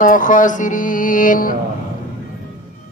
خاسرين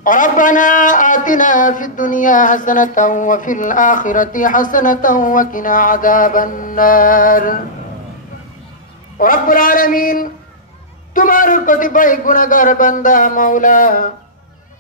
ربنا آتنا في الدنيا حسنة وفي الآخرة حسنة وقنا عذاب النار رب العالمين তোমার কতিপয় গুনাহগার বান্দা মাওলা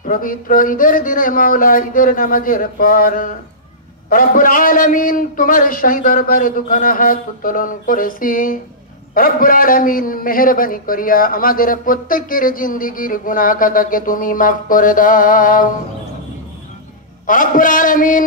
পবিত্র ঈদের দিনে মাওলা ঈদের নামাজের পর রব্বুল আলামিন তোমার শাহী দরবারে দুখানা হাত উত্তোলন করেছি রব্বুল আলামিন মেহেরবানি করিয়া আমাদের প্রত্যেকের জিন্দেগীর গুনাহ খাতাকে তুমি maaf করে দাও রব্বুল আলামিন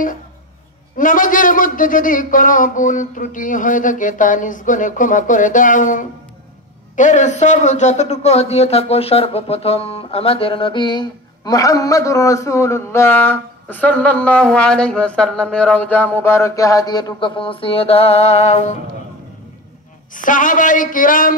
নামাজের মধ্যে যদি কোনো ভুল ত্রুটি হয়ে থাকে তা নিজ গুণে ক্ষমা করে দাও এর সব যতটুকু দিয়ে থাকো সর্বপ্রথম আমাদের নবী মুহাম্মদুর রাসূলুল্লাহ সাল্লাল্লাহু আলাইহি ওয়াসাল্লামের রওজা মুবারকে হাদিয়াটুকু পৌঁছিয়ে দাও সাহাবায়ে কিরাম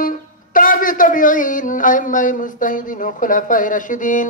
তাবিঈন আইম্মায়ে মুজতাহিদিন ও খুলাফায়ে রাশিদিন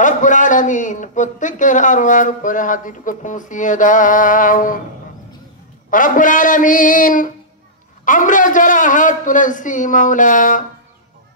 রব্বুল আলামিন প্রত্যেকের আরওয়ার উপরে হাদিয়াটুকু পৌঁছিয়ে দাও রব্বুল আলামিন আমরা যারা হাত তুলেছি মাওলা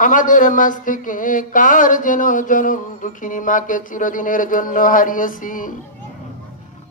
আমাদের মাঝ থেকে কার যেন জনম দুঃখিনী মাকে চিরদিনের জন্য হারিয়েছি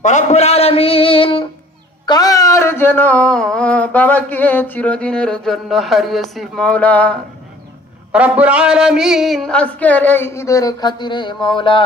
রব্বুল আলামিন কার যেন বাবাকে চিরদিনের জন্য হারিয়েছি মাওলা রব্বুল আলামিন আজকের এই ঈদের খাতিরে মাওলা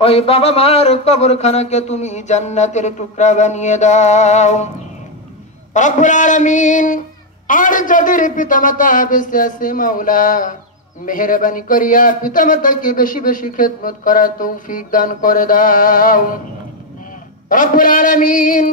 ওই বাবা মার কবরখানাকে তুমি জান্নাতের টুকরা বানিয়ে দাও রব্বুল আলামিন আর যাদের পিতামাতা বেঁচে আছে মাওলা মেহেরবানি করিয়া পিতামাতাকে বেশি বেশি খেদমত করার তৌফিক দান করে দাও রব্বুল আলামিন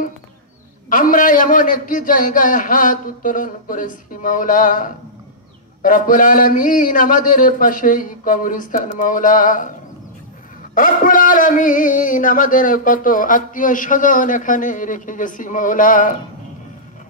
আমরা এমন একটি জায়গায় হাত উত্তোলন করেছি মাওলা রব্বুল আলামিন আমাদের পাশেই কবরস্থান মাওলা রব্বুল আলামিন আমাদের কত আত্মীয় স্বজন এখানে রেখে গেছি মাওলা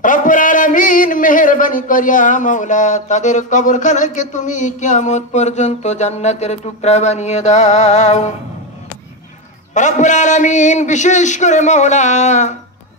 রব্বুল আলামিন মেহেরবানি করিয়া মাওলা তাদের কবরখানাকে তুমি কিয়ামত পর্যন্ত জান্নাতের টুকরা বানিয়ে দাও রব্বুল আলামিন বিশেষ করে মাওলা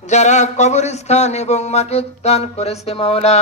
যারা কবরস্থান এবং মাটি দান করেছে মাওলা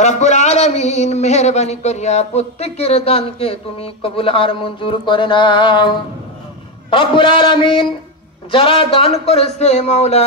রব্বুল আলামিন মেহেরবানি করিয়া প্রত্যেকের দানকে তুমি কবুল আর মঞ্জুর করে নাও রব্বুল আলামিন যারা দান করেছে মাওলা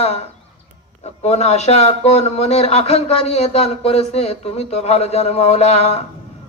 কোন আশা কোন মনের আকাঙ্ক্ষা নিয়ে দান করেছে তুমি তো ভালো জানো মাওলা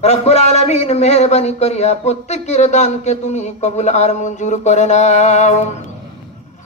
রব্বুল আলামিন মেহেরবানি করিয়া প্রত্যেকের দানকে তুমি কবুল আর মঞ্জুর করে নাও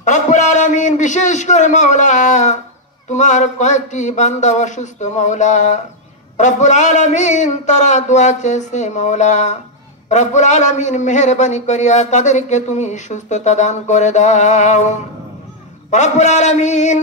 রব্বুল আলামিন বিশেষ করে মাওলা তোমার কয়েকটি বান্দা অসুস্থ মাওলা রব্বুল আলামিন তারা দোয়া চেয়েছে মাওলা রব্বুল আলামিন মেহেরবানি করিয়া তাদেরকে তুমি সুস্থতা দান করে দাও রব্বুল আলামিন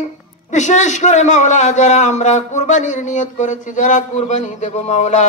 বিশেষ করে মাওলা যারা আমরা কুরবানির নিয়ত করেছি যারা কুরবানি দেব মাওলা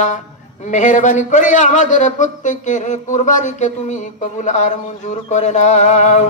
মেহেরবানি করিয়া আমাদের প্রত্যেকের কুরবানিকে তুমি কবুল আর মঞ্জুর করে নাও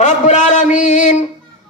রব্বুল আলামিন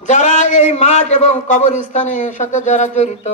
যারা এই মাঠ এবং কবরস্থানের সাথে যারা জড়িত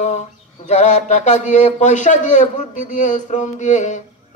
যারা টাকা দিয়ে পয়সা দিয়ে বুদ্ধি দিয়ে শ্রম দিয়ে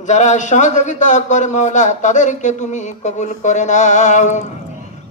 যারা সহযোগিতা করে মাওলা তাদেরকে তুমি কবুল করে নাও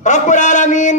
রব্বুল আলামিন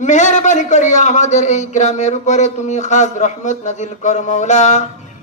মেহেরবানি করিয়া আমাদের এই গ্রামের উপরে তুমি খাস রহমত নাজিল করো মাওলা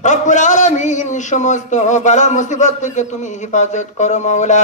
রব্বুল আলামিন সমস্ত বালা মুসিবত থেকে তুমি হেফাজত করো মাওলা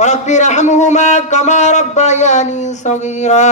রব্বি রহমহুমা কামা রব্বায়ানি সগীরা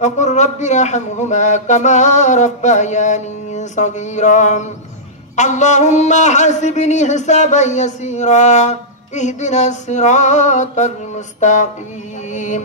وقل رب ارحمهما كما ربياني صغيرا اللهم حاسبني حسابا يسيرا اهدنا الصراط المستقيم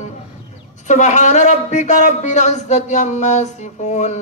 سبحان ربك رب العزة عما يصفون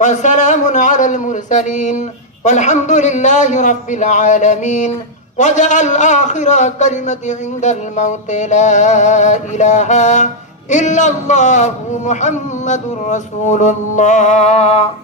وسلام على المرسلين والحمد لله رب العالمين وجعل آخر كلمة عند الموت لا إله إلا الله محمد رسول الله